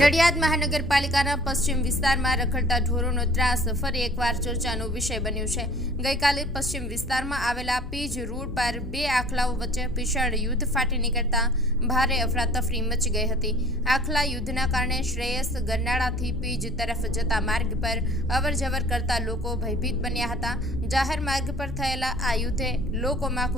નડિયાદ મહાનગરપાલિકાના પશ્ચિમ વિસ્તારમાં રખડતા ઢોરોનો ત્રાસ ફરી એકવાર ચર્ચાનો વિષય બન્યો છે। ગઈકાલે પશ્ચિમ વિસ્તારમાં આવેલા પીજ રોડ પર બે આખલાઓ વચ્ચે ભીષણ યુદ્ધ ફાટી નીકળતા ભારે અફરાતફરી મચી ગઈ હતી। આખલા યુદ્ધના કારણે શ્રેયસ ગરનાળાથી પીજ તરફ જતા માર્ગ પર અવરજવર કરતા લોકો ભયભીત બન્યા હતા। જાહેર માર્ગ પર થયેલા આ યુદ્ધે લોકોમાં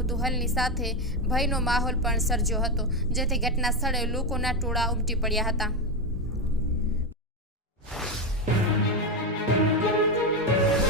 કુતૂહલની સાથે ભયનો માહોલ પણ સર્જ્યો હતો, જેથી ઘટના સ્થળે લોકોના ટોળા ઉમટી પડ્યા હતા।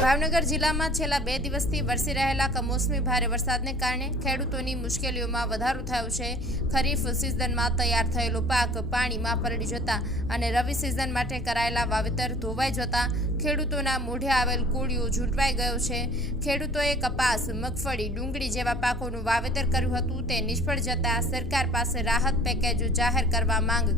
ભાવનગર જિલ્લામાં છેલ્લા 2 દિવસથી વરસી રહેલા કમોસમી ભારે વરસાદને કારણે ખેડૂતોની મુશ્કેલીઓમાં વધારો થયો છે। ખરીફ સિઝનમાં તૈયાર થયેલો પાક પાણીમાં પલળી જતા અને રવિ સિઝન માટે કરાયેલા વાવેતર ધોવાઈ જતા ખેડૂતોના મોઢે આવેલ કોળિયો ઝૂંટવાઈ ગયો છે। ખેડૂતોએ કપાસ, મગફળી, ડુંગળી જેવા પાકોનું વાવેતર કર્યું હતું, તે નિષ્ફળ જતા સરકાર પાસે રાહત પેકેજ જાહેર કરવા માંગ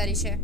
કરી છે।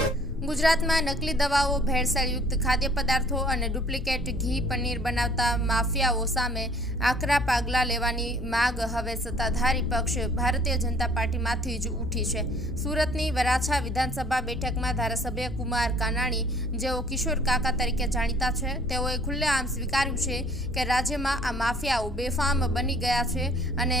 ગુજરાતમાં નકલી દવાઓ, ભેળસેળયુક્ત ખાદ્ય પદાર્થો અને ડુપ્લિકેટ ઘી પનીર બનાવતા માફિયાઓ સામે આકરા પગલાં લેવાની માંગ હવે સત્તાધારી પક્ષ ભારતીય જનતા પાર્ટીમાંથી જ ઉઠી છે। સુરતની વરાછા વિધાનસભા બેઠકમાં ધારાસભ્ય કુમાર કાનાણી, જેઓ કિશોર કાકા તરીકે જાણીતા છે, તેઓએ ખુલ્લેઆમ સ્વીકાર્યું છે કે રાજ્યમાં આ માફિયાઓ બેફામ બની ગયા છે અને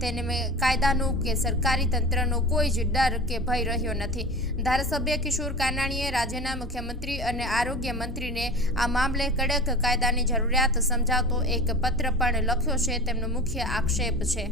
તેને કાયદાનો કે સરકારી તંત્રનો કોઈ જ ડર કે ભય રહ્યો નથી। ધારાસભ્ય કિશોર કાનાણીએ રાજ્યના મુખ્યમંત્રી અને આરોગ્ય મંત્રીને આ મામલે કડક કાયદાની જરૂરિયાત સમજાવતો એક પત્ર પણ લખ્યો છે, તેમનો મુખ્ય આક્ષેપ છે।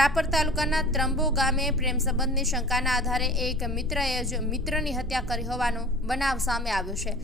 રાપર તાલુકાના ત્રંબો ગામે પ્રેમ સંબંધની શંકાના આધારે એક મિત્રએ જ મિત્રની હત્યા કરી હોવાનો બનાવ સામે આવ્યો છે।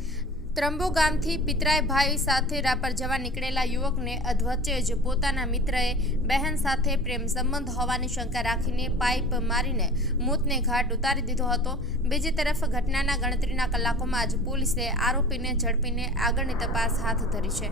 ત્રંબો ગામથી પિતરાઈ ભાઈ સાથે રાપર જવા નીકળેલા યુવકને અધવચ્ચે જ પોતાના મિત્રએ બહેન સાથે પ્રેમ સંબંધ હોવાની શંકા રાખીને પાઇપ મારીને મોતને ઘાટ ઉતારી દીધો હતો। બીજી તરફ ઘટનાના ગણતરીના કલાકોમાં જ પોલીસે આરોપીને ઝડપીને આગળની તપાસ હાથ ધરી છે।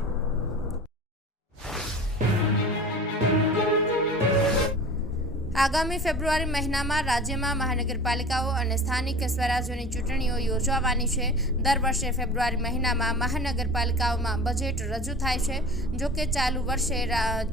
આગામી ફેબ્રુઆરી મહિનામાં રાજ્યમાં મહાનગરપાલિકાઓ અને સ્થાનિક સ્વરાજ્યોની ચૂંટણીઓ યોજાવાની છે। દર વર્ષે ફેબ્રુઆરી મહિનામાં મહાનગરપાલિકાઓમાં બજેટ રજૂ થાય છે। જોકે ચાલુ વર્ષે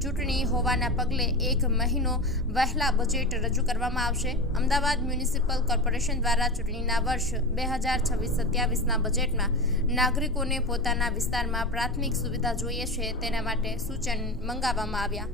ચૂંટણી હોવાના પગલે 1 મહિનો વહેલા બજેટ રજૂ કરવામાં આવશે। અમદાવાદ મ્યુનિસિપલ કોર્પોરેશન દ્વારા ચૂંટણીના વર્ષ 2026-27ના બજેટમાં નાગરિકોને પોતાના વિસ્તારમાં પ્રાથમિક સુવિધા જોઈએ છે, તેના માટે સૂચન મંગાવવામાં આવ્યા।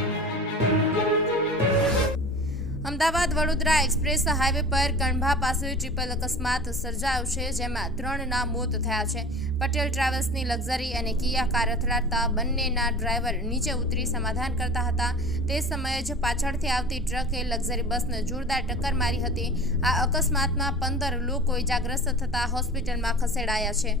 અમદાવાદ વડોદરા એક્સપ્રેસ હાઈવે પર કણભા પાસે ટ્રિપલ અકસ્માત સર્જાયો છે, જેમાં 3ના મોત થયા છે। પટેલ ટ્રાવેલ્સની લક્ઝરી અને કિયા કાર અથડાતા બંનેના ડ્રાઈવર નીચે ઉતરી સમાધાન કરતા હતા। તે સમયે જ પાછળથી આવતી ટ્રકે લક્ઝરી બસને જોરદાર ટક્કર મારી હતી। આ અકસ્માતમાં 15 લોકો ઇજાગ્રસ્ત થતા હોસ્પિટલમાં ખસેડાયા છે।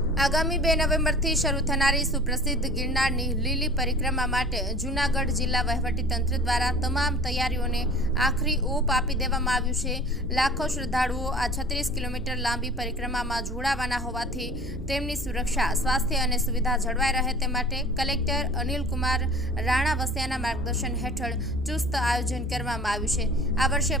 આગામી 2 નવેમ્બરથી શરૂ થનારી સુપ્રસિદ્ધ ગિરનારની લીલી પરિક્રમા માટે જૂનાગઢ જિલ્લા વહીવટીતંત્ર દ્વારા તમામ તૈયારીઓને આખરી ઓપ આપી દેવામાં આવ્યું છે। લાખો શ્રદ્ધાળુઓ આ 36 કિલોમીટર લાંબી પરિક્રમામાં જોડાવાના હોવાથી તેમની સુરક્ષા, સ્વાસ્થ્ય અને સુવિધા જળવાઈ રહે તે માટે કલેક્ટર અનિલ કુમાર રાણાવસિયાના માર્ગદર્શન હેઠળ ચુસ્ત આયોજન કરવામાં આવ્યું છે। આ વર્ષે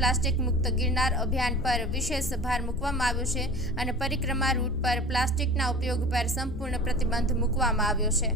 પ્લાસ્ટિક મુક્ત ગિરનાર અભિયાન પર વિશેષ ભાર મૂકવામાં આવ્યો છે અને પરિક્રમા રૂટ પર પ્લાસ્ટિકના ઉપયોગ પર સંપૂર્ણ પ્રતિબંધ મૂકવામાં આવ્યો છે।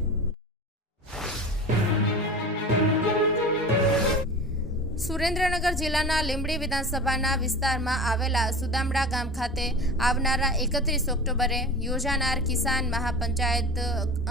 સુરેન્દ્રનગર જિલ્લાના લીંબડી વિધાનસભાના વિસ્તારમાં આવેલા સુદામડા ગામ ખાતે આવનારા 31 ઓક્ટોબરે યોજાનાર કિસાન મહાપંચાયત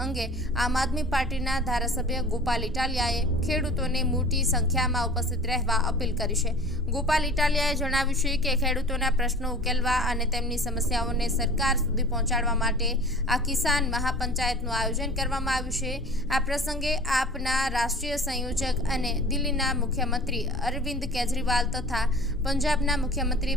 અંગે આમ આદમી પાર્ટીના ધારાસભ્ય ગોપાલ ઇટાલિયાએ ખેડૂતોને મોટી સંખ્યામાં ઉપસ્થિત રહેવા અપીલ કરી છે। ગોપાલ ઇટાલિયાએ જણાવ્યું છે કે ખેડૂતોના પ્રશ્નો ઉકેલવા અને તેમની સમસ્યાઓને સરકાર સુધી પહોંચાડવા માટે આ કિસાન મહાપંચાયતનું આયોજન કરવામાં આવ્યું છે। આ પ્રસંગે આપના રાષ્ટ્રીય સંયોજક અને દિલ્હીના મુખ્યમંત્રી અરવિંદ કેજરીવાલ તથા પંજાબના મુખ્યમંત્રી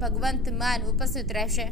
ભગવંત માન ઉપસ્થિત રહેશે।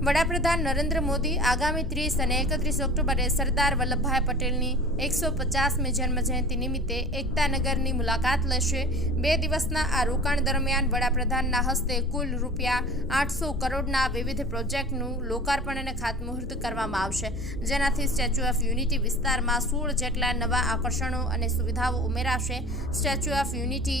વડાપ્રધાન નરેન્દ્ર મોદી આગામી 30 અને 31 ઓક્ટોબરે સરદાર વલ્લભભાઈ પટેલની 150મી જન્મજયંતિ નિમિત્તે એકતાનગરની મુલાકાત લેશે. 2 દિવસના આ રોકાણ દરમિયાન વડાપ્રધાનના હસ્તે કુલ ₹800 કરોડના વિવિધ પ્રોજેક્ટનું લોકાર્પણ અને ખાતમુહૂર્ત કરવામાં આવશે, જેનાથી સ્ટેચ્યુ ઓફ યુનિટી વિસ્તારમાં 16 જેટલા નવા આકર્ષણો અને સુવિધાઓ ઉમેરાશે. સ્ટેચ્યુ ઓફ યુનિટી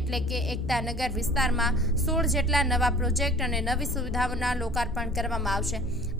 એટલે કે એકતાનગર વિસ્તારમાં 16 જેટલા નવા પ્રોજેક્ટ અને નવી સુવિધાઓના લોકાર્પણ કરવામાં આવશે.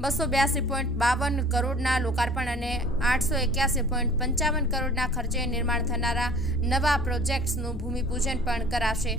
282.52 કરોડના લોકાર્પણ અને 881.55 કરોડના ખર્ચે નિર્માણ થનારા નવા પ્રોજેક્ટ્સનું ભૂમિપૂજન પણ કરાશે.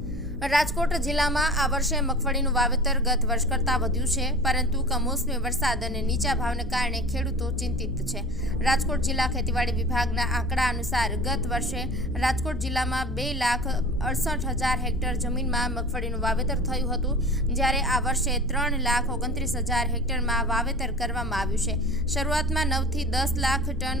રાજકોટ જિલ્લામાં આ વર્ષે મગફળીનું વાવેતર ગત વર્ષ કરતાં વધ્યું છે, પરંતુ કમોસમી વરસાદ અને નીચા ભાવને કારણે ખેડૂતો ચિંતિત છે. રાજકોટ જિલ્લા ખેતીવાડી વિભાગના આંકડા અનુસાર ગત વર્ષે રાજકોટ જિલ્લામાં 2,68,000 હેક્ટર જમીનમાં મગફળીનું વાવેતર થયું હતું, જ્યારે આ વર્ષે 3,29,000 હેક્ટરમાં વાવેતર કરવામાં આવ્યું છે. શરૂઆતમાં 9 થી 10 લાખ ટન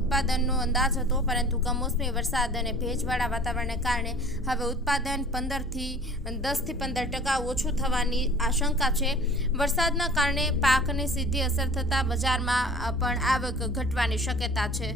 ઉત્પાદનનો અંદાજ હતો, પરંતુ કમોસમી વરસાદ અને ભેજવાળા વાતાવરણને કારણે હવે ઉત્પાદન 10 થી 15% ઓછું થવાની આશંકા છે. વરસાદના કારણે પાકને સીધી અસર થતાં બજારમાં પણ આવક ઘટવાની શક્યતા છે.